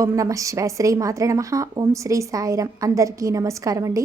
ఓం నమ శివాయ. శ్రీ మాత్రే నమః. ఓం శ్రీ సాయిరం. అందరికీ నమస్కారం అండి.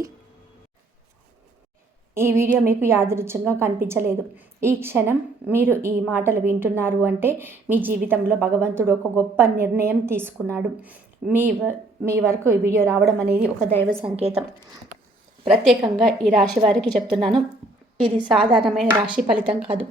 ఈ వీడియో మీకు యాదృచ్ఛికంగా కనిపించలేదు. ఈ క్షణం మీరు ఈ మాటలు వింటున్నారు అంటే మీ జీవితంలో భగవంతుడు ఒక గొప్ప నిర్ణయం తీసుకున్నాడు. మీ వరకు ఈ వీడియో రావడం అనేది ఒక దైవ సంకేతం. ప్రత్యేకంగా ఈ రాశి వారికి చెప్తున్నాను, ఇది సాధారణమైన రాశి ఫలితం కాదు.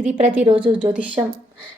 ఇది ప్రతిరోజు జ్యోతిష్యం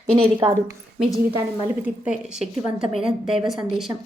వినేది కాదు. మీ జీవితాన్ని మలుపు తిప్పే శక్తివంతమైన దైవ సందేశం.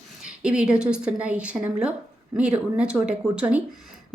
ఈ వీడియో చూస్తున్న ఈ క్షణంలో మీరు ఉన్న చోట కూర్చొని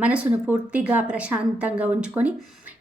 మనసును పూర్తిగా ప్రశాంతంగా ఉంచుకొని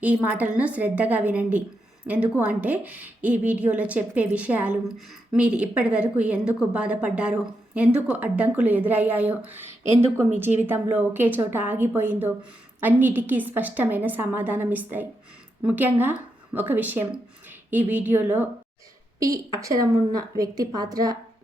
ఈ మాటలను శ్రద్ధగా వినండి. ఎందుకు అంటే ఈ వీడియోలో చెప్పే విషయాలు మీరు ఇప్పటి వరకు ఎందుకు బాధపడ్డారో, ఎందుకు అడ్డంకులు ఎదురయ్యాయో, ఎందుకు మీ జీవితంలో ఒకే చోట ఆగిపోయిందో అన్నిటికీ స్పష్టమైన సమాధానం ఇస్తాయి. ముఖ్యంగా ఒక విషయం, ఈ వీడియోలో పి అక్షరం ఉన్న వ్యక్తి పాత్ర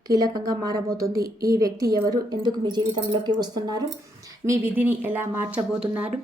కీలకంగా మారబోతుంది. ఈ వ్యక్తి ఎవరు, ఎందుకు మీ జీవితంలోకి వస్తున్నారు, మీ విధిని ఎలా మార్చబోతున్నారు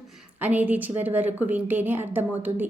అనేది చివరి వరకు వింటేనే అర్థమవుతుంది.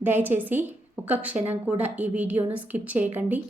దయచేసి ఒక్క క్షణం కూడా ఈ వీడియోను స్కిప్ చేయకండి.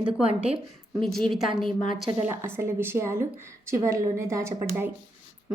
ఎందుకు అంటే మీ జీవితాన్ని మార్చగల అసలు విషయాలు చివరిలోనే దాచబడ్డాయి.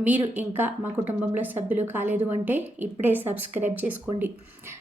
మీరు ఇంకా మా కుటుంబంలో సభ్యులు కాలేదు అంటే ఇప్పుడే సబ్స్క్రైబ్ చేసుకోండి.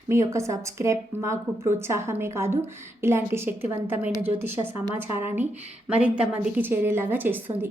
మీ యొక్క సబ్స్క్రైబ్ మాకు ప్రోత్సాహమే కాదు, ఇలాంటి శక్తివంతమైన జ్యోతిష సమాచారాన్ని మరింత మందికి చేరేలాగా చేస్తుంది.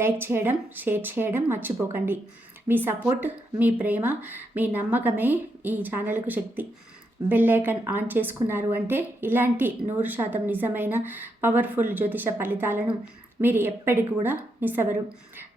లైక్ చేయడం, షేర్ చేయడం మర్చిపోకండి. మీ సపోర్ట్, మీ ప్రేమ, మీ నమ్మకమే ఈ ఛానల్కు శక్తి. బెల్ ఐకాన్ ఆన్ చేసుకున్నారు అంటే ఇలాంటి 100% నిజమైన పవర్ఫుల్ జ్యోతిష ఫలితాలను మీరు ఎప్పటికి కూడా మిస్ అవ్వరు.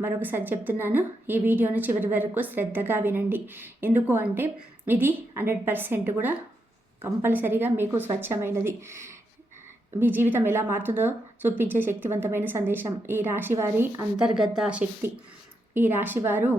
మరొకసారి చెప్తున్నాను, ఈ వీడియోని చివరి వరకు శ్రద్ధగా వినండి. ఎందుకు అంటే ఇది 100% కూడా కంపల్సరీగా మీకు స్వచ్ఛమైనది. మీ జీవితం ఎలా మారుతుందో చూపించే శక్తివంతమైన సందేశం. ఈ రాశి వారి అంతర్గత శక్తి. ఈ రాశివారు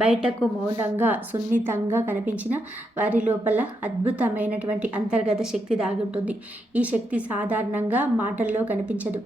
బయటకు మౌనంగా, సున్నితంగా కనిపించిన వారి లోపల అద్భుతమైనటువంటి అంతర్గత శక్తి దాగి ఉంటుంది. ఈ శక్తి సాధారణంగా మాటల్లో కనిపించదు,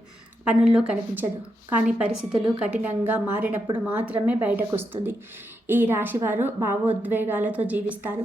పనుల్లో కనిపించదు, కానీ పరిస్థితులు కఠినంగా మారినప్పుడు మాత్రమే బయటకు వస్తుంది. ఈ రాశివారు భావోద్వేగాలతో జీవిస్తారు.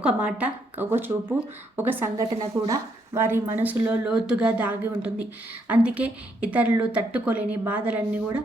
ఒక మాట, ఒక చూపు, ఒక సంఘటన కూడా వారి మనసులో లోతుగా దాగి ఉంటుంది. అందుకే ఇతరులు తట్టుకోలేని బాధలన్నీ కూడా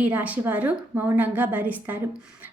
ఈ రాశివారు మౌనంగా భరిస్తారు.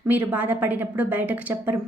మీరు బాధపడినప్పుడు బయటకు చెప్పరు,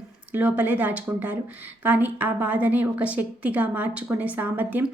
లోపలే దాచుకుంటారు. కానీ ఆ బాధనే ఒక శక్తిగా మార్చుకునే సామర్థ్యం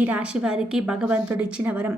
ఈ రాశివారికి భగవంతుడిచ్చిన వరం.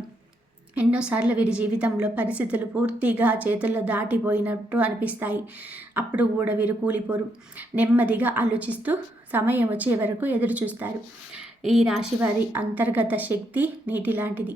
ఎన్నోసార్లు వీరి జీవితంలో పరిస్థితులు పూర్తిగా చేతుల్లో దాటిపోయినట్టు అనిపిస్తాయి. అప్పుడు కూడా వీరు కూలిపోరు. నెమ్మదిగా ఆలోచిస్తూ సమయం వచ్చే వరకు ఎదురు చూస్తారు. ఈ రాశివారి అంతర్గత శక్తి నీటి లాంటిది.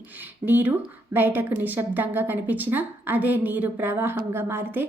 నీరు బయటకు నిశ్శబ్దంగా కనిపించినా అదే నీరు ప్రవాహంగా మారితే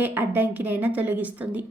ఏ అడ్డంకినైనా తొలగిస్తుంది.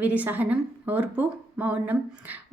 వీరి సహనం, ఓర్పు, మౌనం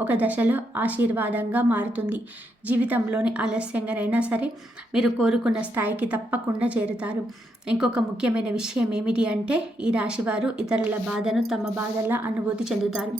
ఒక దశలో ఆశీర్వాదంగా మారుతుంది. జీవితంలోని ఆలస్యంగానైనా సరే మీరు కోరుకున్న స్థాయికి తప్పకుండా చేరుతారు. ఇంకొక ముఖ్యమైన విషయం ఏమిటి అంటే ఈ రాశివారు ఇతరుల బాధను తమ బాధలా అనుభూతి చెందుతారు.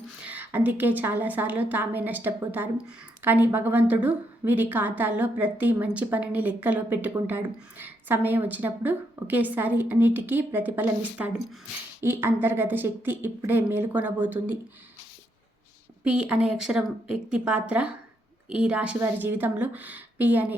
అందుకే చాలాసార్లు తామే నష్టపోతారు. కానీ భగవంతుడు వీరి ఖాతాల్లో ప్రతి మంచి పనిని లెక్కలో పెట్టుకుంటాడు. సమయం వచ్చినప్పుడు ఒకేసారి అన్నిటికీ ప్రతిఫలం ఇస్తాడు. ఈ అంతర్గత శక్తి ఇప్పుడే మేల్కొనబోతుంది. పి అనే అక్షరం వ్యక్తి పాత్ర ఈ రాశి వారి జీవితంలో పి అనే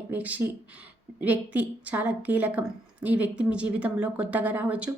వ్యక్తి చాలా కీలకం. ఈ వ్యక్తి మీ జీవితంలో కొత్తగా రావచ్చు,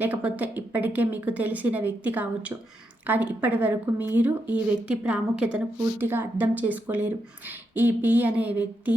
లేకపోతే ఇప్పటికే మీకు తెలిసిన వ్యక్తి కావచ్చు. కానీ ఇప్పటి వరకు మీరు ఈ వ్యక్తి ప్రాముఖ్యతను పూర్తిగా అర్థం చేసుకోలేరు. ఈ పి అనే వ్యక్తి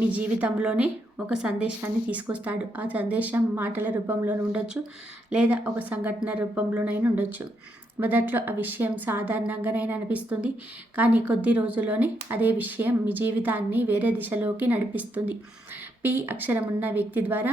మీ జీవితంలోనే ఒక సందేశాన్ని తీసుకొస్తాడు. ఆ సందేశం మాటల రూపంలోనే ఉండొచ్చు, లేదా ఒక సంఘటన రూపంలోనైనా ఉండొచ్చు. మొదట్లో ఆ విషయం సాధారణంగానైనా అనిపిస్తుంది, కానీ కొద్ది రోజుల్లోనే అదే విషయం మీ జీవితాన్ని వేరే దిశలోకి నడిపిస్తుంది. పి అక్షరం ఉన్న వ్యక్తి ద్వారా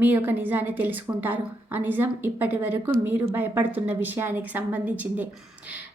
మీరు ఒక నిజాన్ని తెలుసుకుంటారు. ఆ నిజం ఇప్పటి వరకు మీరు భయపడుతున్న విషయానికి సంబంధించిందే.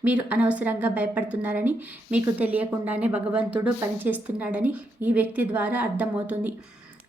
మీరు అనవసరంగా భయపడుతున్నారని, మీకు తెలియకుండానే భగవంతుడు పనిచేస్తున్నాడని ఈ వ్యక్తి ద్వారా అర్థమవుతుంది.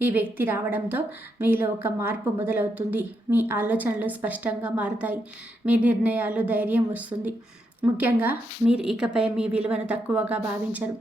ఈ వ్యక్తి రావడంతో మీలో ఒక మార్పు మొదలవుతుంది. మీ ఆలోచనలు స్పష్టంగా మారుతాయి, మీ నిర్ణయాలు ధైర్యం వస్తుంది. ముఖ్యంగా మీరు ఇకపై మీ విలువను తక్కువగా భావించరు.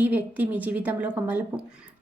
ఈ వ్యక్తి మీ జీవితంలో ఒక మలుపు.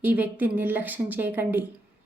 ఈ వ్యక్తిని నిర్లక్ష్యం చేయకండి.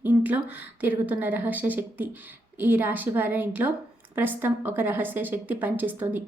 ఇంట్లో తిరుగుతున్న రహస్య శక్తి. ఈ రాశి వారి ఇంట్లో ప్రస్తుతం ఒక రహస్య శక్తి పనిచేస్తుంది.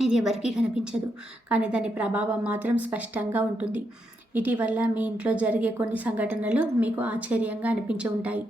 ఇది ఎవరికీ కనిపించదు, కానీ దాని ప్రభావం మాత్రం స్పష్టంగా ఉంటుంది. ఇటీవల మీ ఇంట్లో జరిగే కొన్ని సంఘటనలు మీకు ఆశ్చర్యంగా అనిపించి ఉంటాయి.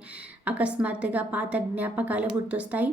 అకస్మాత్తుగా పాత జ్ఞాపకాలు గుర్తొస్తాయి.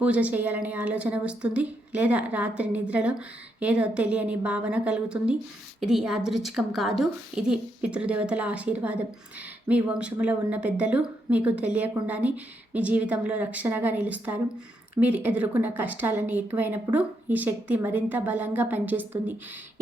పూజ చేయాలనే ఆలోచన వస్తుంది, లేదా రాత్రి నిద్రలో ఏదో తెలియని భావన కలుగుతుంది. ఇది యాదృచ్ఛికం కాదు, ఇది పితృదేవతల ఆశీర్వాదం. మీ వంశంలో ఉన్న పెద్దలు మీకు తెలియకుండానే మీ జీవితంలో రక్షణగా నిలుస్తారు. మీరు ఎదుర్కొన్న కష్టాలన్నీ ఎక్కువైనప్పుడు ఈ శక్తి మరింత బలంగా పనిచేస్తుంది.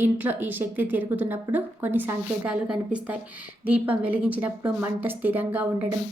ఇంట్లో ఈ శక్తి తిరుగుతున్నప్పుడు కొన్ని సంకేతాలు కనిపిస్తాయి. దీపం వెలిగించినప్పుడు మంట స్థిరంగా ఉండడం,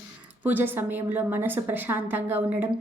పూజ సమయంలో మనసు ప్రశాంతంగా ఉండడం,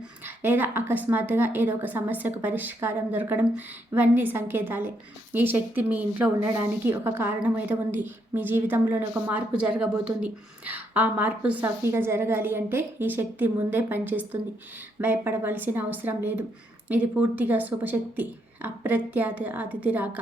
లేదా అకస్మాత్తుగా ఏదో ఒక సమస్యకు పరిష్కారం దొరకడం, ఇవన్నీ సంకేతాలే. ఈ శక్తి మీ ఇంట్లో ఉండడానికి ఒక కారణం అయితే ఉంది. మీ జీవితంలోనే ఒక మార్పు జరగబోతుంది. ఆ మార్పు సాఫీగా జరగాలి అంటే ఈ శక్తి ముందే పనిచేస్తుంది. భయపడవలసిన అవసరం లేదు. ఇది పూర్తిగా శుభశక్తి. అప్రత్యాత అతిథి రాక.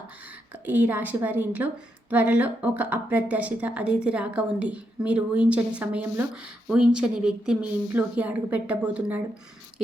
ఈ రాశి వారి ఇంట్లో త్వరలో ఒక అప్రత్యాశిత అతిథి రాక ఉంది. మీరు ఊహించని సమయంలో ఊహించని వ్యక్తి మీ ఇంట్లోకి అడుగుపెట్టబోతున్నాడు.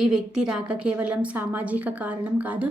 ఈ వ్యక్తి రాక కేవలం సామాజిక కారణం కాదు,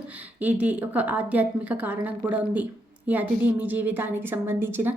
ఇది ఒక ఆధ్యాత్మిక కారణం కూడా ఉంది. ఈ అతిథి మీ జీవితానికి సంబంధించిన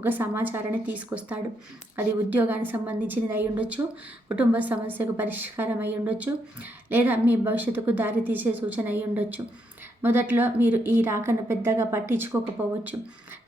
ఒక సమాచారాన్ని తీసుకొస్తాడు. అది ఉద్యోగానికి సంబంధించినది అయి ఉండొచ్చు, కుటుంబ సమస్యకు పరిష్కారం అయి ఉండొచ్చు, లేదా మీ భవిష్యత్తుకు దారితీసే సూచన అయి ఉండొచ్చు. మొదట్లో మీరు ఈ రాకను పెద్దగా పట్టించుకోకపోవచ్చు,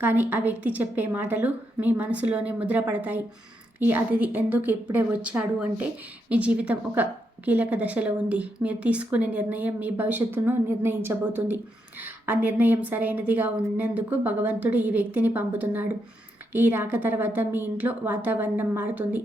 కానీ ఆ వ్యక్తి చెప్పే మాటలు మీ మనసులోనే ముద్రపడతాయి. ఈ అతిథి ఎందుకు ఇప్పుడే వచ్చాడు అంటే మీ జీవితం ఒక కీలక దశలో ఉంది. మీరు తీసుకునే నిర్ణయం మీ భవిష్యత్తును నిర్ణయించబోతుంది. ఆ నిర్ణయం సరైనదిగా ఉన్నందుకు భగవంతుడు ఈ వ్యక్తిని పంపుతున్నాడు. ఈ రాక తర్వాత మీ ఇంట్లో వాతావరణం మారుతుంది.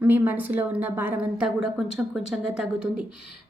మీ మనసులో ఉన్న భారమంతా కూడా కొంచెం కొంచెంగా తగ్గుతుంది.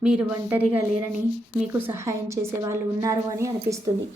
మీరు ఒంటరిగా లేరని, మీకు సహాయం చేసే వాళ్ళు ఉన్నారు అని అనిపిస్తుంది.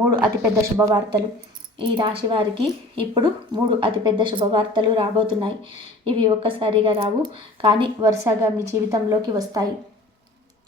3 అతిపెద్ద శుభవార్తలు. ఈ రాశి వారికి ఇప్పుడు 3 అతిపెద్ద శుభవార్తలు రాబోతున్నాయి. ఇవి ఒక్కసారిగా రావు, కానీ వరుసగా మీ జీవితంలోకి వస్తాయి.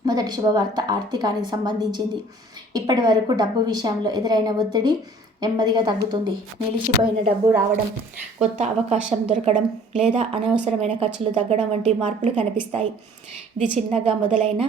మొదటి శుభవార్త ఆర్థికానికి సంబంధించింది. ఇప్పటి వరకు డబ్బు విషయంలో ఎదురైన ఒత్తిడి నెమ్మదిగా తగ్గుతుంది. నిలిచిపోయిన డబ్బు రావడం, కొత్త అవకాశం దొరకడం, లేదా అనవసరమైన ఖర్చులు తగ్గడం వంటి మార్పులు కనిపిస్తాయి. ఇది చిన్నగా మొదలైన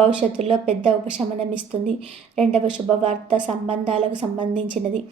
భవిష్యత్తులో పెద్ద ఉపశమనం ఇస్తుంది. రెండవ శుభవార్త సంబంధాలకు సంబంధించినది.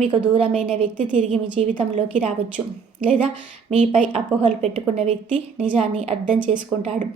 మీకు దూరమైన వ్యక్తి తిరిగి మీ జీవితంలోకి రావచ్చు, లేదా మీపై అపోహలు పెట్టుకున్న వ్యక్తి నిజాన్ని అర్థం చేసుకుంటాడు.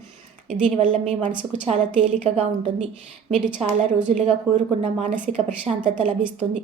దీనివల్ల మీ మనసుకు చాలా తేలికగా ఉంటుంది. మీరు చాలా రోజులుగా కోరుకున్న మానసిక ప్రశాంతత లభిస్తుంది.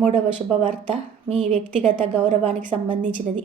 మూడవ శుభవార్త మీ వ్యక్తిగత గౌరవానికి సంబంధించినది.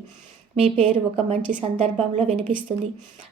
మీ పేరు ఒక మంచి సందర్భంలో వినిపిస్తుంది.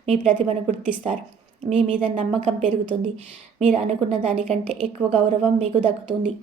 మీ ప్రతిభను గుర్తిస్తారు. మీ మీద నమ్మకం పెరుగుతుంది. మీరు అనుకున్న దానికంటే ఎక్కువ గౌరవం మీకు దక్కుతుంది.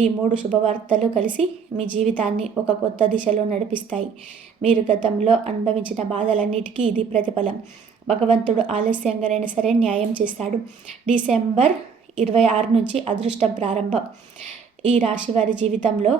ఈ 3 శుభవార్తలు కలిసి మీ జీవితాన్ని ఒక కొత్త దిశలో నడిపిస్తాయి. మీరు గతంలో అనుభవించిన బాధలన్నిటికీ ఇది ప్రతిఫలం. భగవంతుడు ఆలస్యంగానైనా సరే న్యాయం చేస్తాడు. డిసెంబర్ 26 నుంచి అదృష్టం ప్రారంభం. ఈ రాశి వారి జీవితంలో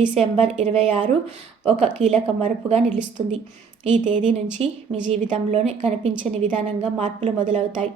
డిసెంబర్ 26 ఒక కీలక మలుపుగా నిలుస్తుంది. ఈ తేదీ నుంచి మీ జీవితంలోనే కనిపించని విధానంగా మార్పులు మొదలవుతాయి.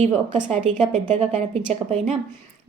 ఇవి ఒక్కసారిగా పెద్దగా కనిపించకపోయినా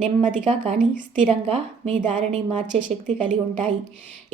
నెమ్మదిగా కానీ స్థిరంగా మీ దారిని మార్చే శక్తి కలిగి ఉంటాయి.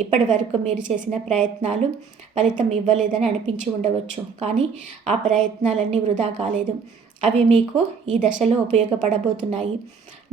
ఇప్పటి వరకు మీరు చేసిన ప్రయత్నాలు ఫలితం ఇవ్వలేదని అనిపించి ఉండవచ్చు, కానీ ఆ ప్రయత్నాలన్నీ వృధా కాలేదు. అవి మీకు ఈ దశలో ఉపయోగపడబోతున్నాయి.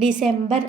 డిసెంబర్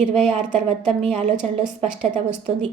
26 తర్వాత మీ ఆలోచనలో స్పష్టత వస్తుంది.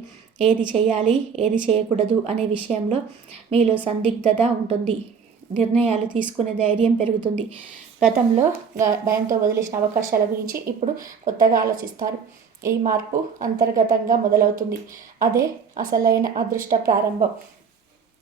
ఏది చేయాలి, ఏది చేయకూడదు అనే విషయంలో మీలో సందిగ్ధత ఉంటుంది. నిర్ణయాలు తీసుకునే ధైర్యం పెరుగుతుంది. గతంలో భయంతో వదిలేసిన అవకాశాల గురించి ఇప్పుడు కొత్తగా ఆలోచిస్తారు. ఈ మార్పు అంతర్గతంగా మొదలవుతుంది. అదే అసలైన అదృష్ట ప్రారంభం.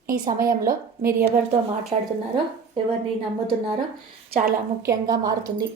ఈ సమయంలో మీరు ఎవరితో మాట్లాడుతున్నారో, ఎవరిని నమ్ముతున్నారో చాలా ముఖ్యంగా మారుతుంది.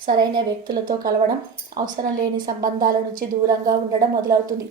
సరైన వ్యక్తులతో కలవడం, అవసరం లేని సంబంధాల నుంచి దూరంగా ఉండడం మొదలవుతుంది.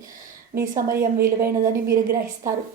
మీ సమయం విలువైనదని మీరు గ్రహిస్తారు.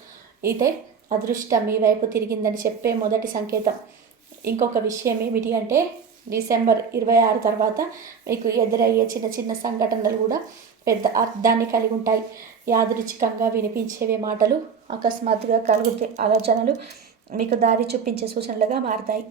ఇదే అదృష్టం మీ వైపు తిరిగిందని చెప్పే మొదటి సంకేతం. ఇంకొక విషయం ఏమిటి అంటే డిసెంబర్ 26 తర్వాత మీకు ఎదురయ్యే చిన్న చిన్న సంఘటనలు కూడా పెద్ద అర్థాన్ని కలిగి ఉంటాయి. యాదృచ్ఛికంగా వినిపించేవే మాటలు అకస్మాత్తుగా కలుగుతే ఆలోచనలు మీకు దారి చూపించే సూచనలుగా మారతాయి.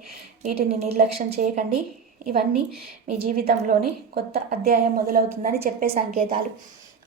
వీటిని నిర్లక్ష్యం చేయకండి. ఇవన్నీ మీ జీవితంలోని కొత్త అధ్యాయం మొదలవుతుందని చెప్పే సంకేతాలు.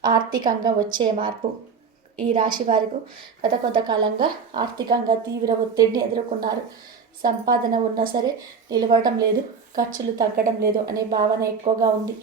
ఆర్థికంగా వచ్చే మార్పు. ఈ రాశి వారికి గత కొంతకాలంగా ఆర్థికంగా తీవ్ర ఒత్తిడిని ఎదుర్కొన్నారు. సంపాదన ఉన్నా సరే నిలవడం లేదు, ఖర్చులు తగ్గడం లేదు అనే భావన ఎక్కువగా ఉంది.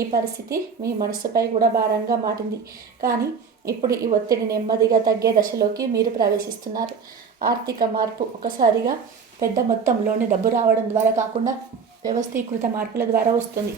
ఈ పరిస్థితి మీ మనసుపై కూడా భారంగా మారింది. కానీ ఇప్పుడు ఈ ఒత్తిడి నెమ్మదిగా తగ్గే దశలోకి మీరు ప్రవేశిస్తున్నారు. ఆర్థిక మార్పు ఒకసారిగా పెద్ద మొత్తంలోని డబ్బు రావడం ద్వారా కాకుండా వ్యవస్థీకృత మార్పుల ద్వారా వస్తుంది.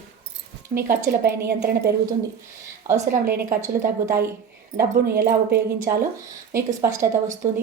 మీ ఖర్చులపై నియంత్రణ పెరుగుతుంది. అవసరం లేని ఖర్చులు తగ్గుతాయి. డబ్బును ఎలా ఉపయోగించాలో మీకు స్పష్టత వస్తుంది.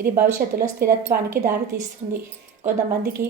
ఇది భవిష్యత్తులో స్థిరత్వానికి దారితీస్తుంది. కొంతమందికి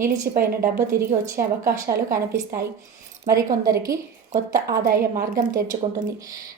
నిలిచిపోయిన డబ్బు తిరిగి వచ్చే అవకాశాలు కనిపిస్తాయి. మరికొందరికి కొత్త ఆదాయ మార్గం తెరుచుకుంటుంది.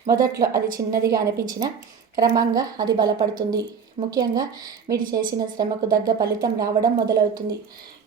మొదట్లో అది చిన్నదిగా అనిపించినా క్రమంగా అది బలపడుతుంది. ముఖ్యంగా మీరు చేసిన శ్రమకు తగ్గ ఫలితం రావడం మొదలవుతుంది.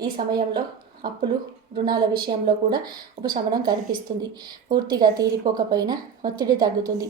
ఈ సమయంలో అప్పులు, రుణాల విషయంలో కూడా ఉపశమనం కనిపిస్తుంది. పూర్తిగా తీరిపోకపోయినా ఒత్తిడి తగ్గుతుంది.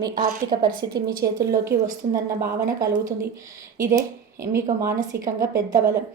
మీ ఆర్థిక పరిస్థితి మీ చేతుల్లోకి వస్తుందన్న భావన కలుగుతుంది. ఇదే మీకు మానసికంగా పెద్ద బలం.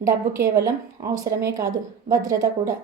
డబ్బు కేవలం అవసరమే కాదు, భద్రత కూడా.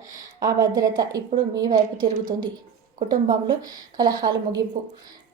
ఆ భద్రత ఇప్పుడు మీ వైపు తిరుగుతుంది. కుటుంబంలో కలహాలు ముగింపు.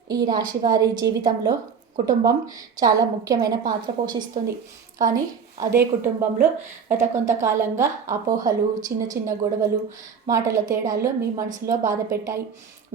ఈ రాశి వారి జీవితంలో కుటుంబం చాలా ముఖ్యమైన పాత్ర పోషిస్తుంది. కానీ అదే కుటుంబంలో గత కొంతకాలంగా అపోహలు, చిన్న చిన్న గొడవలు, మాటల తేడాల్లో మీ మనసులో బాధ పెట్టాయి.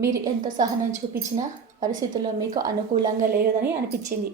మీరు ఎంత సహనం చూపించినా పరిస్థితుల్లో మీకు అనుకూలంగా లేదని అనిపించింది.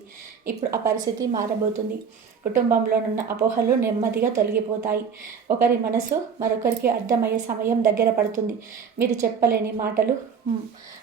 ఇప్పుడు ఆ పరిస్థితి మారబోతుంది. కుటుంబంలోనున్న అపోహలు నెమ్మదిగా తొలగిపోతాయి. ఒకరి మనసు మరొకరికి అర్థమయ్యే సమయం దగ్గర పడుతుంది. మీరు చెప్పలేని మాటలు,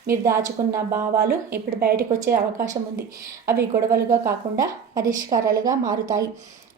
మీరు దాచుకున్న భావాలు ఇప్పుడు బయటకు వచ్చే అవకాశం ఉంది. అవి గొడవలుగా కాకుండా పరిష్కారాలుగా మారుతాయి.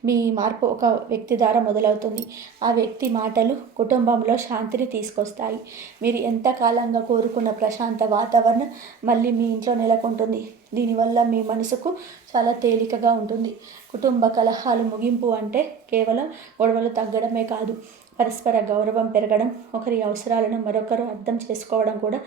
మీ మార్పు ఒక వ్యక్తి ద్వారా మొదలవుతుంది. ఆ వ్యక్తి మాటలు కుటుంబంలో శాంతిని తీసుకొస్తాయి. మీరు ఎంతకాలంగా కోరుకున్న ప్రశాంత వాతావరణం మళ్ళీ మీ ఇంట్లో నెలకొంటుంది. దీనివల్ల మీ మనసుకు చాలా తేలికగా ఉంటుంది. కుటుంబ కలహాలు ముగింపు అంటే కేవలం గొడవలు తగ్గడమే కాదు, పరస్పర గౌరవం పెరగడం, ఒకరి అవసరాలను మరొకరు అర్థం చేసుకోవడం కూడా.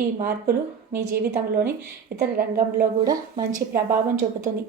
ఈ మార్పులు మీ జీవితంలోని ఇతర రంగంలో కూడా మంచి ప్రభావం చూపుతుంది.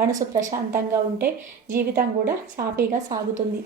మనసు ప్రశాంతంగా ఉంటే జీవితం కూడా సాఫీగా సాగుతుంది.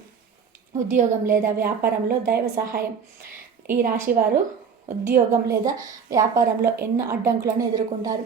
ఉద్యోగం లేదా వ్యాపారంలో దైవ సహాయం. ఈ రాశివారు ఉద్యోగం లేదా వ్యాపారంలో ఎన్నో అడ్డంకులను ఎదుర్కొంటారు.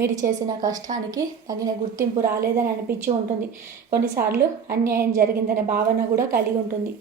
మీరు చేసిన కష్టానికి తగిన గుర్తింపు రాలేదని అనిపించి ఉంటుంది. కొన్నిసార్లు అన్యాయం జరిగిందనే భావన కూడా కలిగి ఉంటుంది.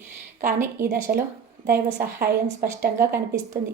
కానీ ఈ దశలో దైవ సహాయం స్పష్టంగా కనిపిస్తుంది.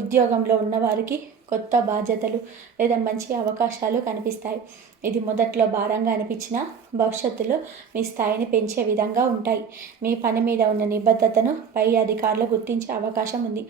ఉద్యోగంలో ఉన్నవారికి కొత్త బాధ్యతలు లేదా మంచి అవకాశాలు కనిపిస్తాయి. ఇది మొదట్లో భారంగా అనిపించినా భవిష్యత్తులో మీ స్థాయిని పెంచే విధంగా ఉంటాయి. మీ పని మీద ఉన్న నిబద్ధతను పై అధికారులు గుర్తించే అవకాశం ఉంది.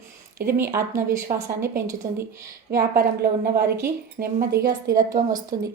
ఇది మీ ఆత్మవిశ్వాసాన్ని పెంచుతుంది. వ్యాపారంలో ఉన్నవారికి నెమ్మదిగా స్థిరత్వం వస్తుంది.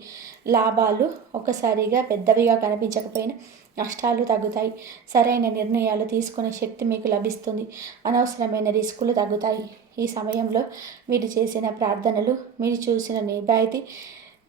లాభాలు ఒక్కసారిగా పెద్దవిగా కనిపించకపోయినా నష్టాలు తగ్గుతాయి. సరైన నిర్ణయాలు తీసుకునే శక్తి మీకు లభిస్తుంది. అనవసరమైన రిస్కులు తగ్గుతాయి. ఈ సమయంలో మీరు చేసిన ప్రార్థనలు, మీరు చూసిన నిజాయితీ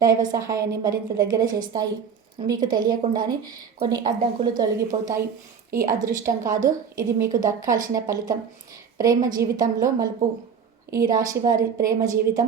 దైవ సహాయాన్ని మరింత దగ్గర చేస్తాయి. మీకు తెలియకుండానే కొన్ని అడ్డంకులు తొలగిపోతాయి. ఈ అదృష్టం కాదు, ఇది మీకు దక్కాల్సిన ఫలితం. ప్రేమ జీవితంలో మలుపు. ఈ రాశి వారి ప్రేమ జీవితం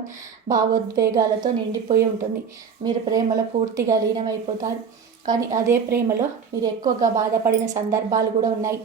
భావోద్వేగాలతో నిండిపోయి ఉంటుంది. మీరు ప్రేమలో పూర్తిగా లీనమైపోతారు. కానీ అదే ప్రేమలో మీరు ఎక్కువగా బాధపడిన సందర్భాలు కూడా ఉన్నాయి.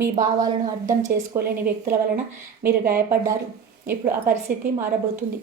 మీ భావాలను అర్థం చేసుకోలేని వ్యక్తుల వలన మీరు గాయపడ్డారు. ఇప్పుడు ఆ పరిస్థితి మారబోతుంది.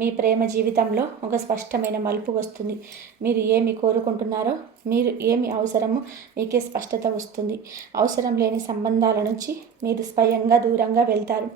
మీ ప్రేమ జీవితంలో ఒక స్పష్టమైన మలుపు వస్తుంది. మీరు ఏమి కోరుకుంటున్నారో, మీరు ఏమి అవసరమో మీకే స్పష్టత వస్తుంది. అవసరం లేని సంబంధాల నుంచి మీరు స్వయంగా దూరంగా వెళ్తారు.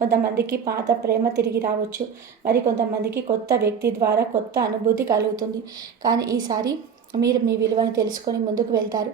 కొంతమందికి పాత ప్రేమ తిరిగి రావచ్చు. మరి కొంతమందికి కొత్త వ్యక్తి ద్వారా కొత్త అనుభూతి కలుగుతుంది. కానీ ఈసారి మీరు మీ విలువను తెలుసుకొని ముందుకు వెళ్తారు.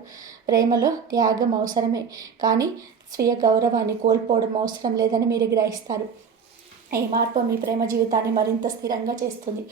ప్రేమలో త్యాగం అవసరమే, కానీ స్వీయ గౌరవాన్ని కోల్పోవడం అవసరం లేదని మీరు గ్రహిస్తారు. ఈ మార్పు మీ ప్రేమ జీవితాన్ని మరింత స్థిరంగా చేస్తుంది.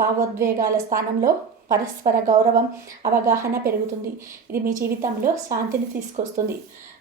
భావోద్వేగాల స్థానంలో పరస్పర గౌరవం, అవగాహన పెరుగుతుంది. ఇది మీ జీవితంలో శాంతిని తీసుకొస్తుంది.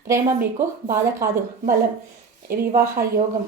ప్రేమ మీకు బాధ కాదు, బలం. వివాహ యోగం.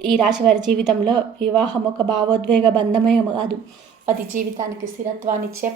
ఈ రాశి వారి జీవితంలో వివాహం ఒక భావోద్వేగ బంధమే కాదు, అది జీవితానికి స్థిరత్వాన్నిచ్చే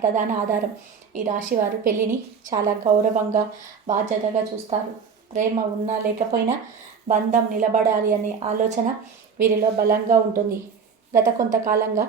ప్రధాన ఆధారం. ఈ రాశివారు పెళ్ళిని చాలా గౌరవంగా, బాధ్యతగా చూస్తారు. ప్రేమ ఉన్నా లేకపోయినా బంధం నిలబడాలి అనే ఆలోచన వీరిలో బలంగా ఉంటుంది. గత కొంతకాలంగా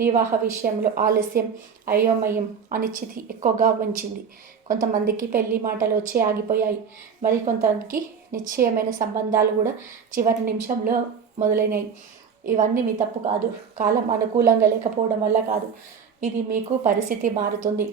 వివాహ విషయంలో ఆలస్యం, అయోమయం, అనిశ్చితి ఎక్కువగా ఉంచింది. కొంతమందికి పెళ్లి మాటలు వచ్చి ఆగిపోయాయి. మరికొంతమందికి నిశ్చయమైన సంబంధాలు కూడా చివరి నిమిషంలో మొదలైనాయి. ఇవన్నీ మీ తప్పు కాదు, కాలం అనుకూలంగా లేకపోవడం వల్ల కాదు. ఇది మీకు పరిస్థితి మారుతుంది.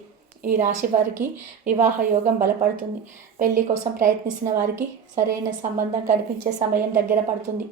ఈ రాశి వారికి వివాహ యోగం బలపడుతుంది. పెళ్లి కోసం ప్రయత్నిస్తున్న వారికి సరైన సంబంధం కనిపించే సమయం దగ్గర పడుతుంది.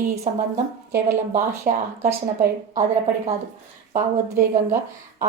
ఈ సంబంధం కేవలం బాహ్య ఆకర్షణపై ఆధారపడి కాదు, భావోద్వేగంగా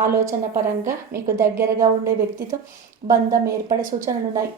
ఆలోచన పరంగా మీకు దగ్గరగా ఉండే వ్యక్తితో బంధం ఏర్పడే సూచనలు ఉన్నాయి.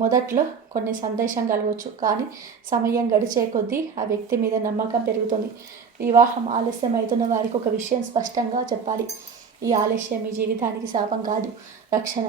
మొదట్లో కొన్ని సందేశం కలగవచ్చు, కానీ సమయం గడిచే కొద్దీ ఆ వ్యక్తి మీద నమ్మకం పెరుగుతుంది. వివాహం ఆలస్యం అవుతున్న వారికి ఒక విషయం స్పష్టంగా చెప్పాలి. ఈ ఆలస్యం మీ జీవితానికి శాపం కాదు, రక్షణ.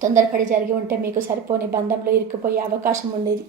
తొందరపడి జరిగి ఉంటే మీకు సరిపోని బంధంలో ఇరుక్కుపోయే అవకాశం ఉండేది.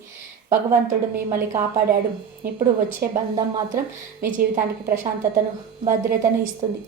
భగవంతుడు మిమ్మల్ని కాపాడాడు. ఇప్పుడు వచ్చే బంధం మాత్రం మీ జీవితానికి ప్రశాంతతను, భద్రతను ఇస్తుంది.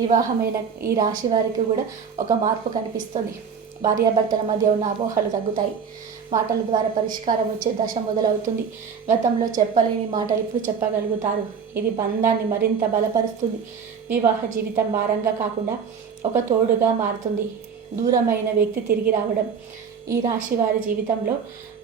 వివాహమైన ఈ రాశి వారికి కూడా ఒక మార్పు కనిపిస్తుంది. భార్యాభర్తల మధ్య ఉన్న అపోహలు తగ్గుతాయి. మాటల ద్వారా పరిష్కారం వచ్చే దశ మొదలవుతుంది. గతంలో చెప్పలేని మాటలు ఇప్పుడు చెప్పగలుగుతారు. ఇది బంధాన్ని మరింత బలపరుస్తుంది. వివాహ జీవితం భారంగా కాకుండా ఒక తోడుగా మారుతుంది. దూరమైన వ్యక్తి తిరిగి రావడం. ఈ రాశి వారి జీవితంలో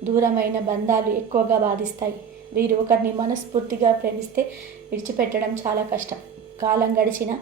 దూరమైన బంధాలు ఎక్కువగా బాధిస్తాయి. వీరు ఒకరిని మనస్ఫూర్తిగా ప్రేమిస్తే విడిచిపెట్టడం చాలా కష్టం. కాలం గడిచిన,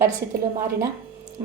పరిస్థితులు మారిన,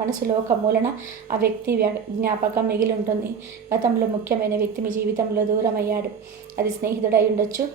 మనసులో ఒక మూలన ఆ వ్యక్తి జ్ఞాపకం మిగిలి ఉంటుంది. గతంలో ముఖ్యమైన వ్యక్తి మీ జీవితంలో దూరం అయ్యాడు. అది స్నేహితుడై ఉండొచ్చు,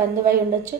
బంధువై ఉండొచ్చు,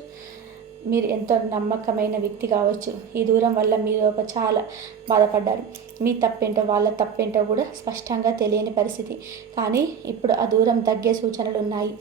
మీరు ఎంతో నమ్మకమైన వ్యక్తి కావచ్చు. ఈ దూరం వల్ల మీరు చాలా బాధపడ్డారు. మీ తప్పేంటో వాళ్ళ తప్పేంటో కూడా స్పష్టంగా తెలియని పరిస్థితి. కానీ ఇప్పుడు ఆ దూరం తగ్గే సూచనలు ఉన్నాయి.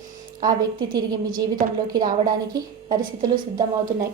ఆ వ్యక్తి తిరిగి మీ జీవితంలోకి రావడానికి పరిస్థితులు సిద్ధమవుతున్నాయి.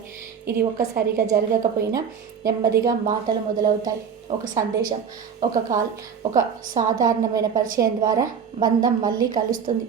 ఇది ఒక్కసారిగా జరగకపోయినా నెమ్మదిగా మాటలు మొదలవుతాయి. ఒక సందేశం, ఒక కాల్, ఒక సాధారణమైన పరిచయం ద్వారా బంధం మళ్ళీ కలుస్తుంది.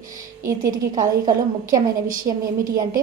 ఈ తిరిగి కలయికలో ముఖ్యమైన విషయం ఏమిటి అంటే,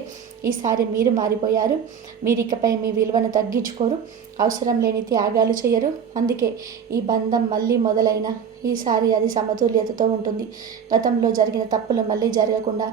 ఈసారి మీరు మారిపోయారు. మీరు ఇకపై మీ విలువను తగ్గించుకోరు, అవసరం లేని త్యాగాలు చేయరు. అందుకే ఈ బంధం మళ్ళీ మొదలైన ఈసారి అది సమతుల్యతతో ఉంటుంది. గతంలో జరిగిన తప్పులు మళ్ళీ జరగకుండా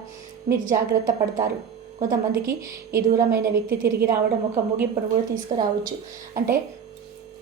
మీరు జాగ్రత్త పడతారు. కొంతమందికి ఈ దూరమైన వ్యక్తి తిరిగి రావడం ఒక ముగింపును కూడా తీసుకురావచ్చు. అంటే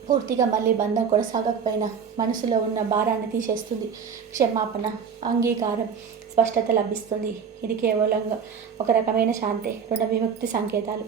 పూర్తిగా మళ్ళీ బంధం కొనసాగకపోయినా మనసులో ఉన్న భారాన్ని తీసేస్తుంది. క్షమాపణ, అంగీకారం, స్పష్టత లభిస్తుంది. ఇది కేవలంగా ఒక రకమైన శాంతి, రుణ విముక్తి సంకేతాలు.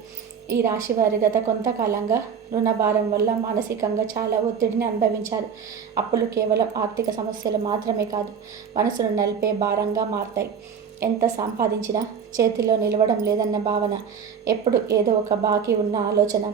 ఈ రాశి వారి గత కొంతకాలంగా రుణ భారం వల్ల మానసికంగా చాలా ఒత్తిడిని అనుభవించారు. అప్పులు కేవలం ఆర్థిక సమస్యలు మాత్రమే కాదు, మనసును నలిపే భారంగా మారతాయి. ఎంత సంపాదించినా చేతిలో నిలవడం లేదన్న భావన, ఎప్పుడు ఏదో ఒక బాకీ ఉన్న ఆలోచన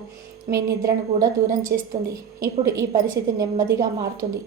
మీ నిద్రను కూడా దూరం చేస్తుంది. ఇప్పుడు ఈ పరిస్థితి నెమ్మదిగా మారుతుంది.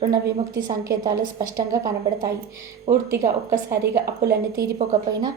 రుణ విముక్తి సంకేతాలు స్పష్టంగా కనబడతాయి. పూర్తిగా ఒక్కసారిగా అప్పులన్నీ తీరిపోకపోయినా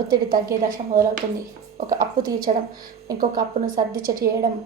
ఒత్తిడి తగ్గే దశ మొదలవుతుంది. ఒక అప్పు తీర్చడం, ఇంకొక అప్పును సర్ది చేయడం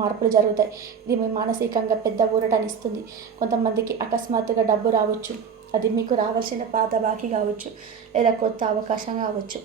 మార్పులు జరుగుతాయి. ఇది మీ మానసికంగా పెద్ద ఊరటనిస్తుంది. కొంతమందికి అకస్మాత్తుగా డబ్బు రావచ్చు. అది మీకు రావాల్సిన పాత బాకీ కావచ్చు, లేదా కొత్త అవకాశం కావచ్చు.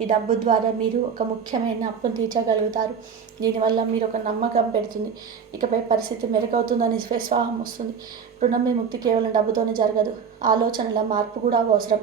ఈ డబ్బు ద్వారా మీరు ఒక ముఖ్యమైన అప్పును తీర్చగలుగుతారు. దీనివల్ల మీరు ఒక నమ్మకం పెడుతుంది. ఇకపై పరిస్థితి మెరుగవుతుందని విశ్వాసం వస్తుంది. రుణం విముక్తి కేవలం డబ్బుతోనే జరగదు, ఆలోచనల మార్పు కూడా అవసరం.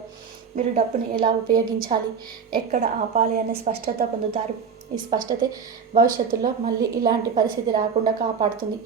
మీరు డబ్బుని ఎలా ఉపయోగించాలి, ఎక్కడ ఆపాలి అనే స్పష్టత పొందుతారు. ఈ స్పష్టతే భవిష్యత్తులో మళ్ళీ ఇలాంటి పరిస్థితి రాకుండా కాపాడుతుంది.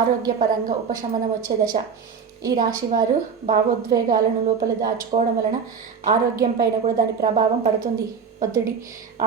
ఆరోగ్యపరంగా ఉపశమనం వచ్చే దశ. ఈ రాశివారు భావోద్వేగాలను లోపల దాచుకోవడం వలన ఆరోగ్యం పైన కూడా దాని ప్రభావం పడుతుంది. ఒత్తిడి,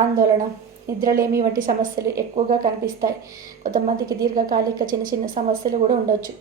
ఆందోళన, నిద్రలేమి వంటి సమస్యలు ఎక్కువగా కనిపిస్తాయి. కొంతమందికి దీర్ఘకాలిక చిన్న చిన్న సమస్యలు కూడా ఉండొచ్చు.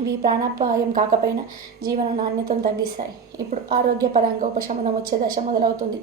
ఇవి ప్రాణాపాయం కాకపోయినా జీవన నాణ్యతను తగ్గిస్తాయి. ఇప్పుడు ఆరోగ్యపరంగా ఉపశమనం వచ్చే దశ మొదలవుతుంది.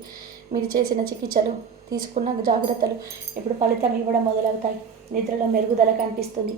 మీరు చేసిన చికిత్సలు, తీసుకున్న జాగ్రత్తలు ఇప్పుడు ఫలితం ఇవ్వడం మొదలవుతాయి. నిద్రలో మెరుగుదల కనిపిస్తుంది.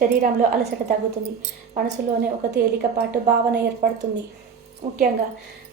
శరీరంలో అలసట తగ్గుతుంది. మనసులోనే ఒక తేలికపాటు భావన ఏర్పడుతుంది. ముఖ్యంగా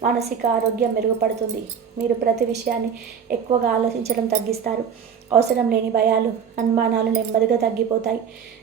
మానసిక ఆరోగ్యం మెరుగుపడుతుంది. మీరు ప్రతి విషయాన్ని ఎక్కువగా ఆలోచించడం తగ్గిస్తారు. అవసరం లేని భయాలు, అనుమానాలు నెమ్మదిగా తగ్గిపోతాయి.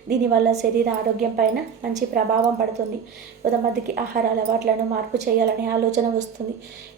దీనివల్ల శరీర ఆరోగ్యం పైన మంచి ప్రభావం పడుతుంది. కొంతమందికి ఆహార అలవాట్లను మార్పు చేయాలనే ఆలోచన వస్తుంది.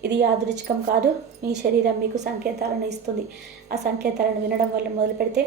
ఇది యాదృచ్ఛికం కాదు, మీ శరీరం మీకు సంకేతాలను ఇస్తుంది. ఆ సంకేతాలను వినడం వల్ల మొదలు పెడితే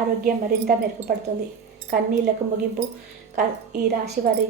ఆరోగ్యం మరింత మెరుగుపడుతుంది. కన్నీళ్లకు ముగింపు. ఈ రాశి వారి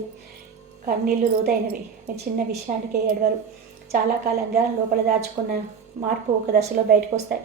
కన్నీళ్లు లోతైనవి. మీరు చిన్న విషయానికి ఏడవరు. చాలా కాలంగా లోపల దాచుకున్న మార్పు ఒక దశలో బయటకు వస్తాయి.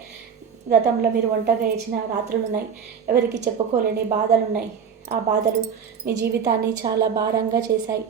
గతంలో మీరు ఒంటరిగా ఏడ్చిన రాత్రులు ఉన్నాయి. ఎవరికి చెప్పుకోలేని బాధలున్నాయి. ఆ బాధలు మీ జీవితాన్ని చాలా భారంగా చేశాయి.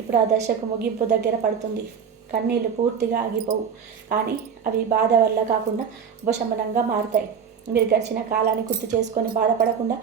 ఇప్పుడు ఆ దశకు ముగింపు దగ్గర పడుతుంది. కన్నీళ్లు పూర్తిగా ఆగిపోవు, కానీ అవి బాధ వల్ల కాకుండా ఉపశమనంగా మారుతాయి. మీరు గడిచిన కాలాన్ని గుర్తు చేసుకొని బాధపడకుండా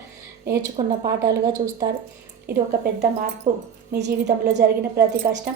నేర్చుకున్న పాఠాలుగా చూస్తారు. ఇది ఒక పెద్ద మార్పు. మీ జీవితంలో జరిగిన ప్రతి కష్టం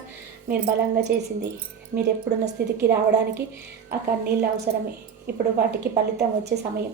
మీరు బలంగా చేసింది. మీరు ఎప్పుడున్న స్థితికి రావడానికి ఆ కన్నీళ్ళు అవసరమే. ఇప్పుడు వాటికి ఫలితం వచ్చే సమయం.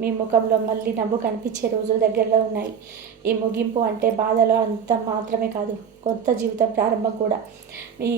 మీ ముఖంలో మళ్ళీ నవ్వు కనిపించే రోజులు దగ్గరలో ఉన్నాయి. ఈ ముగింపు అంటే బాధలో అంత మాత్రమే కాదు, కొత్త జీవితం ప్రారంభం కూడా. మీ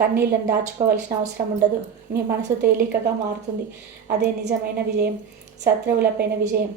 కన్నీళ్ళని దాచుకోవాల్సిన అవసరం ఉండదు. మీ మనసు తేలికగా మారుతుంది. అదే నిజమైన విజయం, శత్రువులపైన విజయం.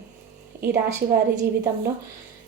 ఈ రాశి వారి జీవితంలో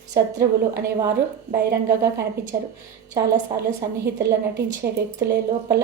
శత్రువులు అనేవారు బహిరంగంగా కనిపించరు. చాలాసార్లు సన్నిహితుల్లో నటించే వ్యక్తులే లోపల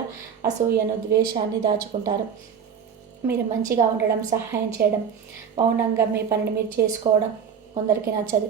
అసూయను, ద్వేషాన్ని దాచుకుంటారు. మీరు మంచిగా ఉండడం, సహాయం చేయడం, మౌనంగా మీ పనిని మీరు చేసుకోవడం కొందరికి నచ్చదు.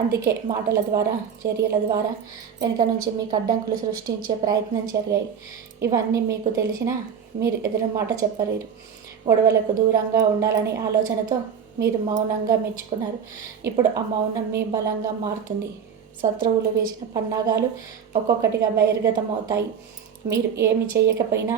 అందుకే మాటల ద్వారా, చర్యల ద్వారా వెనుక నుంచి మీకు అడ్డంకులు సృష్టించే ప్రయత్నం జరిగాయి. ఇవన్నీ మీకు తెలిసినా మీరు ఎదురు మాట చెప్పలేరు. గొడవలకు దూరంగా ఉండాలనే ఆలోచనతో మీరు మౌనంగా మెచ్చుకున్నారు. ఇప్పుడు ఆ మౌనం మీ బలంగా మారుతుంది. శత్రువులు వేసిన పన్నాగాలు ఒక్కొక్కటిగా బహిర్గతం అవుతాయి. మీరు ఏమి చేయకపోయినా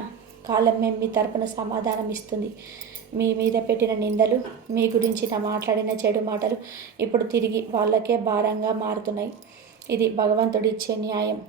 కాలమే మీ తరపున సమాధానం ఇస్తుంది. మీ మీద పెట్టిన నిందలు, మీ గురించి మాట్లాడిన చెడు మాటలు ఇప్పుడు తిరిగి వాళ్ళకే భారంగా మారుతున్నాయి. ఇది భగవంతుడిచ్చే న్యాయం.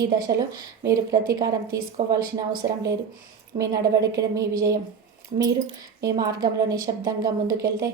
ఈ దశలో మీరు ప్రతీకారం తీసుకోవాల్సిన అవసరం లేదు. మీ నడవడిక మీ విజయం. మీరు మీ మార్గంలో నిశ్శబ్దంగా ముందుకెళ్తే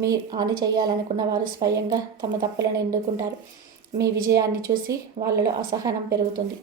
మీ హాని చేయాలనుకున్న వారు స్వయంగా తమ తప్పులను ఎన్నుకుంటారు. మీ విజయాన్ని చూసి వాళ్ళలో అసహనం పెరుగుతుంది.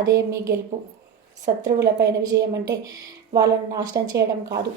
అదే మీ గెలుపు. శత్రువులపైన విజయం అంటే వాళ్ళను నాశనం చేయడం కాదు,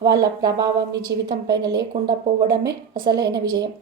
వాళ్ళ ప్రభావం మీ జీవితం పైన లేకుండా పోవడమే అసలైన విజయం.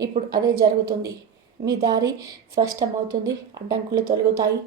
ఇప్పుడు అదే జరుగుతుంది. మీ దారి స్పష్టమవుతుంది, అడ్డంకులు తొలగుతాయి.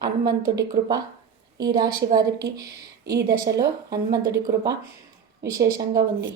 హనుమంతుడి కృప. ఈ రాశి వారికి ఈ దశలో హనుమంతుడి కృప విశేషంగా ఉంది.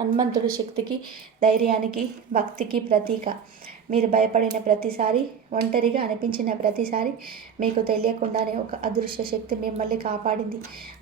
హనుమంతుడి శక్తికి, ధైర్యానికి, భక్తికి ప్రతీక. మీరు భయపడిన ప్రతిసారి, ఒంటరిగా అనిపించిన ప్రతిసారి మీకు తెలియకుండానే ఒక అదృశ్య శక్తి మిమ్మల్ని కాపాడింది.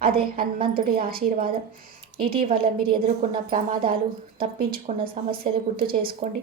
అదే హనుమంతుడి ఆశీర్వాదం. ఇటీవల మీరు ఎదుర్కొన్న ప్రమాదాలు, తప్పించుకున్న సమస్యలు గుర్తు చేసుకోండి.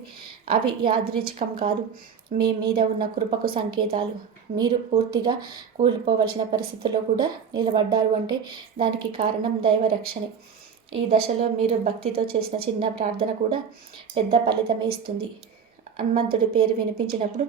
అవి యాదృచ్ఛికం కాదు, మీ మీద ఉన్న కృపకు సంకేతాలు. మీరు పూర్తిగా కూలిపోవలసిన పరిస్థితుల్లో కూడా నిలబడ్డారు అంటే దానికి కారణం దైవ రక్షణే. ఈ దశలో మీరు భక్తితో చేసిన చిన్న ప్రార్థన కూడా పెద్ద ఫలితమే ఇస్తుంది. హనుమంతుడి పేరు వినిపించినప్పుడు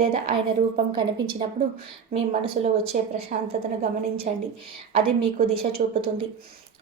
లేదా ఆయన రూపం కనిపించినప్పుడు మీ మనసులో వచ్చే ప్రశాంతతను గమనించండి. అది మీకు దిశ చూపుతుంది.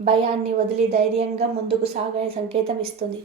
భయాన్ని వదిలి ధైర్యంగా ముందుకు సాగే సంకేతం ఇస్తుంది.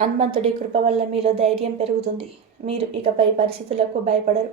హనుమంతుడి కృప వల్ల మీలో ధైర్యం పెరుగుతుంది. మీరు ఇకపై పరిస్థితులకు భయపడరు.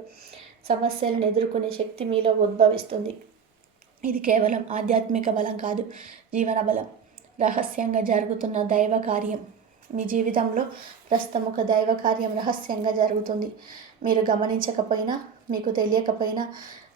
సమస్యలను ఎదుర్కొనే శక్తి మీలో ఉద్భవిస్తుంది. ఇది కేవలం ఆధ్యాత్మిక బలం కాదు, జీవన బలం. రహస్యంగా జరుగుతున్న దైవ కార్యం. మీ జీవితంలో ప్రస్తుతం ఒక దైవ కార్యం రహస్యంగా జరుగుతుంది. మీరు గమనించకపోయినా, మీకు తెలియకపోయినా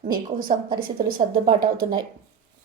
మీకోసం పరిస్థితులు సర్దుబాటు అవుతున్నాయి.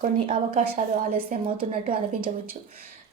కొన్ని అవకాశాలు ఆలస్యం అవుతున్నట్టు అనిపించవచ్చు,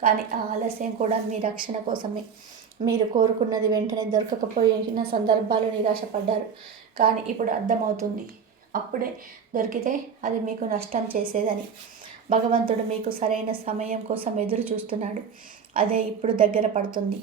కానీ ఆ ఆలస్యం కూడా మీ రక్షణ కోసమే. మీరు కోరుకున్నది వెంటనే దొరకకపోయిన సందర్భాలు నిరాశపడ్డారు, కానీ ఇప్పుడు అర్థమవుతుంది అప్పుడే దొరికితే అది మీకు నష్టం చేసేదని. భగవంతుడు మీకు సరైన సమయం కోసం ఎదురు చూస్తున్నాడు. అదే ఇప్పుడు దగ్గర పడుతుంది.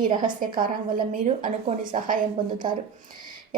ఈ రహస్య కారణం వల్ల మీరు అనుకోని సహాయం పొందుతారు.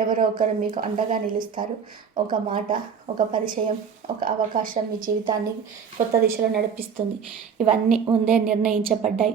ఎవరో ఒకరు మీకు అండగా నిలుస్తారు. ఒక మాట, ఒక పరిచయం, ఒక అవకాశం మీ జీవితాన్ని కొత్త దిశలో నడిపిస్తుంది. ఇవన్నీ ముందే నిర్ణయించబడ్డాయి.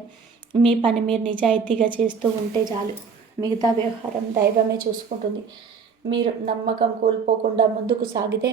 మీ పని మీరు నిజాయితీగా చేస్తూ ఉంటే చాలు. మిగతా వ్యవహారం దైవమే చూసుకుంటుంది. మీరు నమ్మకం కోల్పోకుండా ముందుకు సాగితే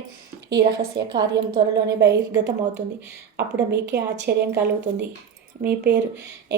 ఈ రహస్య కార్యం త్వరలోనే బహిర్గతం అవుతుంది. అప్పుడు మీకే ఆశ్చర్యం కలుగుతుంది. మీ పేరు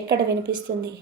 ఎక్కడ వినిపిస్తుంది?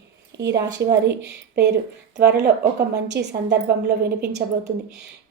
ఈ రాశివారి పేరు త్వరలో ఒక మంచి సందర్భంలో వినిపించబోతుంది.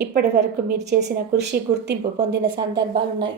ఇప్పటి వరకు మీరు చేసిన కృషి గుర్తింపు పొందిన సందర్భాలున్నాయి.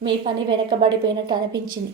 మీ పని వెనకబడిపోయినట్టు అనిపించింది,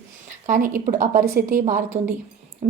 కానీ ఇప్పుడు ఆ పరిస్థితి మారుతుంది.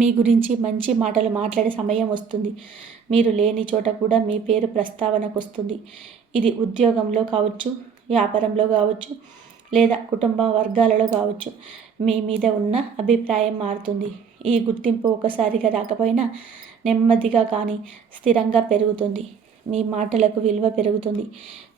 మీ గురించి మంచి మాటలు మాట్లాడే సమయం వస్తుంది. మీరు లేని చోట కూడా మీ పేరు ప్రస్తావనకు వస్తుంది. ఇది ఉద్యోగంలో కావచ్చు, వ్యాపారంలో కావచ్చు, లేదా కుటుంబ వర్గాలలో కావచ్చు. మీ మీద ఉన్న అభిప్రాయం మారుతుంది. ఈ గుర్తింపు ఒకసారిగా రాకపోయినా నెమ్మదిగా కానీ స్థిరంగా పెరుగుతుంది. మీ మాటలకు విలువ పెరుగుతుంది.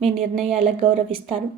మీ నిర్ణయాలకు గౌరవిస్తారు.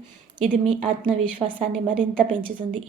ఇది మీ ఆత్మవిశ్వాసాన్ని మరింత పెంచుతుంది.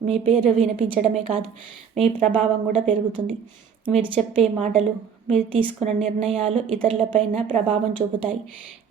మీ పేరు వినిపించడమే కాదు, మీ ప్రభావం కూడా పెరుగుతుంది. మీరు చెప్పే మాటలు, మీరు తీసుకున్న నిర్ణయాలు ఇతరులపైన ప్రభావం చూపుతాయి.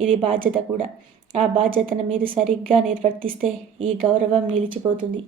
ఇది బాధ్యత కూడా. ఆ బాధ్యతను మీరు సరిగ్గా నిర్వర్తిస్తే ఈ గౌరవం నిలిచిపోతుంది.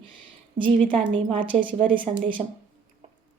జీవితాన్ని మార్చే చివరి సందేశం.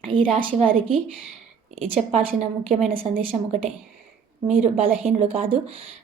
ఈ రాశి వారికి చెప్పాల్సిన ముఖ్యమైన సందేశం ఒకటే: మీరు బలహీనులు కాదు.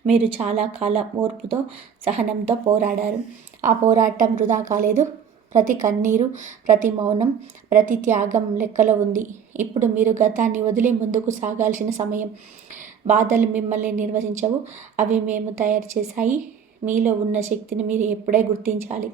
మీరు చాలా కాలం ఓర్పుతో, సహనంతో పోరాడారు. ఆ పోరాటం వృధా కాలేదు. ప్రతి కన్నీరు, ప్రతి మౌనం, ప్రతి త్యాగం లెక్కలో ఉంది. ఇప్పుడు మీరు గతాన్ని వదిలి ముందుకు సాగాల్సిన సమయం. బాధలు మిమ్మల్ని నిర్వహించవు, అవి మేము తయారు చేశాయి. మీలో ఉన్న శక్తిని మీరు ఎప్పుడే గుర్తించాలి.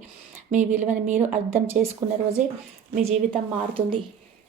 మీ విలువని మీరు అర్థం చేసుకున్న రోజే మీ జీవితం మారుతుంది.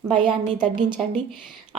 భయాన్ని తగ్గించండి,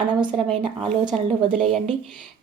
అనవసరమైన ఆలోచనలు వదిలేయండి.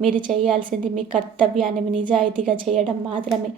మీరు చేయాల్సింది మీ కర్తవ్యాన్ని మీ నిజాయితీగా చేయడం మాత్రమే.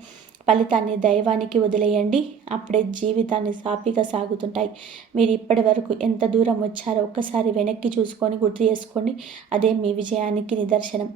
ఫలితాన్ని దైవానికి వదిలేయండి. అప్పుడే జీవితాన్ని సాఫీగా సాగుతుంటాయి. మీరు ఇప్పటి వరకు ఎంత దూరం వచ్చారో ఒక్కసారి వెనక్కి చూసుకొని గుర్తు చేసుకోండి. అదే మీ విజయానికి నిదర్శనం.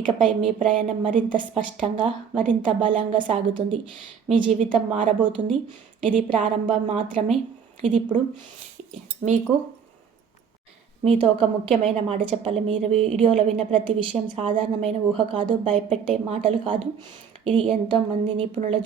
ఇకపై మీ ప్రయాణం మరింత స్పష్టంగా, మరింత బలంగా సాగుతుంది. మీ జీవితం మారబోతుంది. ఇది ప్రారంభం మాత్రమే. ఇది ఇప్పుడు మీతో ఒక ముఖ్యమైన మాట చెప్పాలి. మీరు వీడియోలో విన్న ప్రతి విషయం సాధారణమైన ఊహ కాదు, భయపెట్టే మాటలు కాదు. ఇది ఎంతోమంది నిపుణుల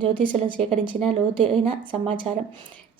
జ్యోతిష్యులను సేకరించిన లోతైన సమాచారం.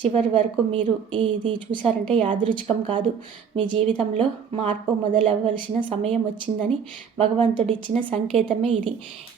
చివరి వరకు మీరు ఇది చూసారంటే యాదృచ్ఛికం కాదు. మీ జీవితంలో మార్పు మొదలవ్వాల్సిన సమయం వచ్చిందని భగవంతుడిచ్చిన సంకేతమే ఇది.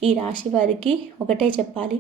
ఈ రాశి వారికి ఒకటే చెప్పాలి,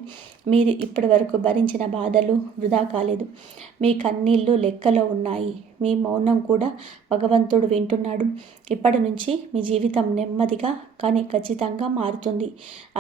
మీరు ఇప్పటి వరకు భరించిన బాధలు వృధా కాలేదు. మీ కన్నీళ్ళు లెక్కలో ఉన్నాయి. మీ మౌనం కూడా భగవంతుడు వింటున్నాడు. ఇప్పటి నుంచి మీ జీవితం నెమ్మదిగా కానీ ఖచ్చితంగా మారుతుంది.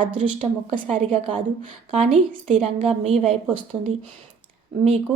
అదృష్టం ఒక్కసారిగా కాదు, కానీ స్థిరంగా మీ వైపు వస్తుంది. మీకు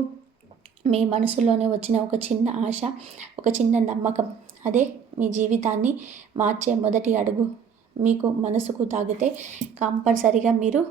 మీ మనసులోనే వచ్చిన ఒక చిన్న ఆశ, ఒక చిన్న నమ్మకం, అదే మీ జీవితాన్ని మార్చే మొదటి అడుగు. మీకు మనసుకు తాగితే కంపల్సరిగా మీరు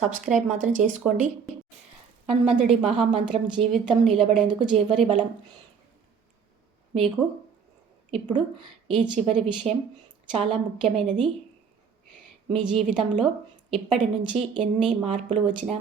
సబ్స్క్రైబ్ మాత్రం చేసుకోండి. హనుమంతుడి మహామంత్రం జీవితం నిలబడేందుకు చివరి బలం. మీకు ఇప్పుడు ఈ చివరి విషయం చాలా ముఖ్యమైనది. మీ జీవితంలో ఇప్పటి నుంచి ఎన్ని మార్పులు వచ్చినా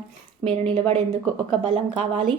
మీరు నిలబడేందుకు ఒక బలం కావాలి.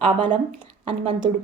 ఆ బలం హనుమంతుడు.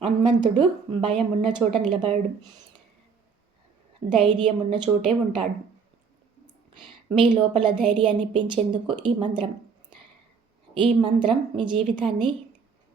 హనుమంతుడు భయం ఉన్న చోట నిలబడడు, ధైర్యం ఉన్న చోటే ఉంటాడు. మీ లోపల ధైర్యాన్ని పెంచేందుకు ఈ మంత్రం మీ జీవితాన్ని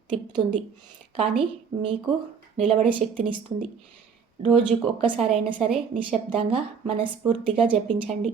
తిప్పుతుంది, కానీ మీకు నిలబడే శక్తినిస్తుంది. రోజుకు ఒక్కసారైనా సరే నిశ్శబ్దంగా మనస్ఫూర్తిగా జపించండి.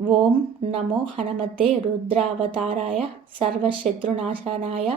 ఓం నమో హనుమతే రుద్రావతారాయ సర్వశత్రునాశనాయ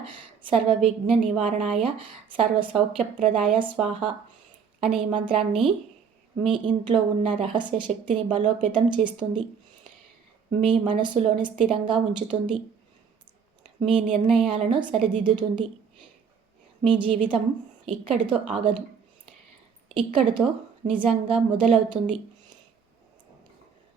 సర్వవిఘ్న నివారణాయ సర్వసౌఖ్యప్రదాయ స్వాహ అనే మంత్రాన్ని మీ ఇంట్లో ఉన్న రహస్య శక్తిని బలోపేతం చేస్తుంది. మీ మనసులోని స్థిరంగా ఉంచుతుంది. మీ నిర్ణయాలను సరిదిద్దుతుంది. మీ జీవితం ఇక్కడితో ఆగదు, ఇక్కడితో నిజంగా మొదలవుతుంది.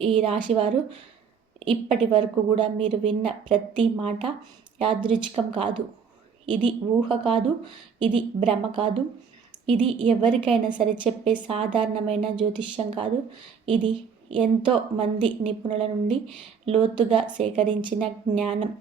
ఈ రాశివారు ఇప్పటి వరకు కూడా మీరు విన్న ప్రతి మాట యాదృచ్ఛికం కాదు. ఇది ఊహ కాదు, ఇది భ్రమ కాదు, ఇది ఎవరికైనా సరే చెప్పే సాధారణమైన జ్యోతిష్యం కాదు. ఇది ఎంతో మంది నిపుణుల నుండి లోతుగా సేకరించిన జ్ఞానం,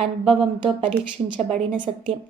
అనుభవంతో పరీక్షించబడిన సత్యం.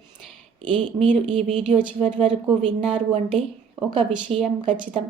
మీరు ఈ వీడియో చివరి వరకు విన్నారు అంటే ఒక విషయం ఖచ్చితం,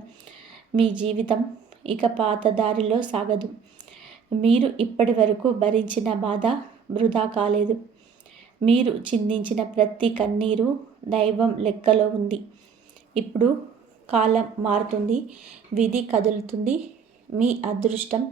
మీ జీవితం ఇక పాత దారిలో సాగదు. మీరు ఇప్పటి వరకు భరించిన బాధ వృధా కాలేదు. మీరు చిందించిన ప్రతి కన్నీరు దైవం లెక్కలో ఉంది. ఇప్పుడు కాలం మారుతుంది, విధి కదులుతుంది, మీ అదృష్టం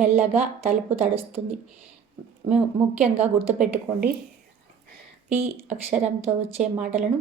మెల్లగా తలుపు తడుస్తుంది. ముఖ్యంగా గుర్తుపెట్టుకోండి, పి అక్షరంతో వచ్చే మాటలను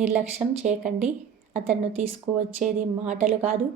నిర్లక్ష్యం చేయకండి. అతను తీసుకువచ్చేది మాటలు కాదు,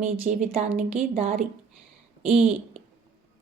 మీ జీవితానికి దారి. ఈ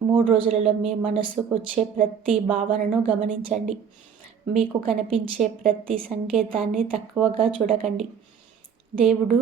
3 రోజులలో మీ మనస్సుకు వచ్చే ప్రతి భావనను గమనించండి. మీకు కనిపించే ప్రతి సంకేతాన్ని తక్కువగా చూడకండి. దేవుడు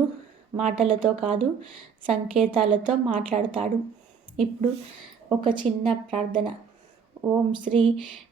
మాటలతో కాదు, సంకేతాలతో మాట్లాడతాడు. ఇప్పుడు ఒక చిన్న ప్రార్థన. ఓం శ్రీ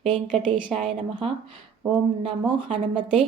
వెంకటేశాయ నమః. ఓం నమో హనుమతే.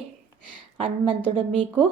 హనుమంతుడు మీకు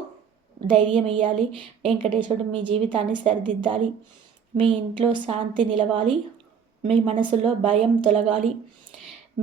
ధైర్యం ఇవ్వాలి. వెంకటేశ్వరుడు మీ జీవితాన్ని సరిదిద్దాలి. మీ ఇంట్లో శాంతి నిలవాలి. మీ మనసులో భయం తొలగాలి.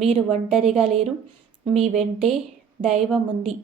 మీరు ఒంటరిగా లేరు, మీ వెంటే దైవం ఉంది.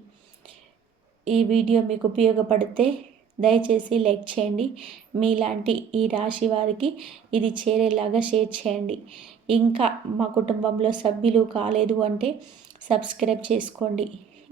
ఈ వీడియో మీకు ఉపయోగపడితే దయచేసి లైక్ చేయండి. మీలాంటి ఈ రాశి వారికి ఇది చేరేలాగా షేర్ చేయండి. ఇంకా మా కుటుంబంలో సభ్యులు కాలేదు అంటే సబ్స్క్రైబ్ చేసుకోండి.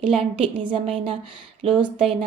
ఇలాంటి నిజమైన లోతైన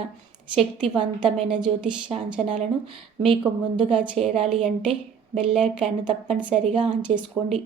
శక్తివంతమైన జ్యోతిష్యాంచనాలను మీకు ముందుగా చేరాలి అంటే బెల్ ఐకాన్ తప్పనిసరిగా ఆన్ చేసుకోండి.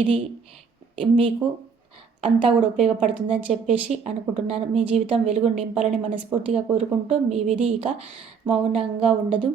ఇది మీకు అంతా కూడా ఉపయోగపడుతుందని చెప్పేసి అనుకుంటున్నాను. మీ జీవితం వెలుగు నింపాలని మనస్ఫూర్తిగా కోరుకుంటూ మీ విధి ఇక మౌనంగా ఉండదు.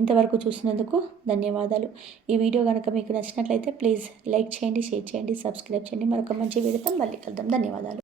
ఇంతవరకు చూసినందుకు ధన్యవాదాలు. ఈ వీడియో కనుక మీకు నచ్చినట్లయితే ప్లీజ్ లైక్ చేయండి, షేర్ చేయండి, సబ్స్క్రైబ్ చేయండి. మరొక మంచి వీడియోతో మళ్ళీ కలుద్దాం. ధన్యవాదాలు.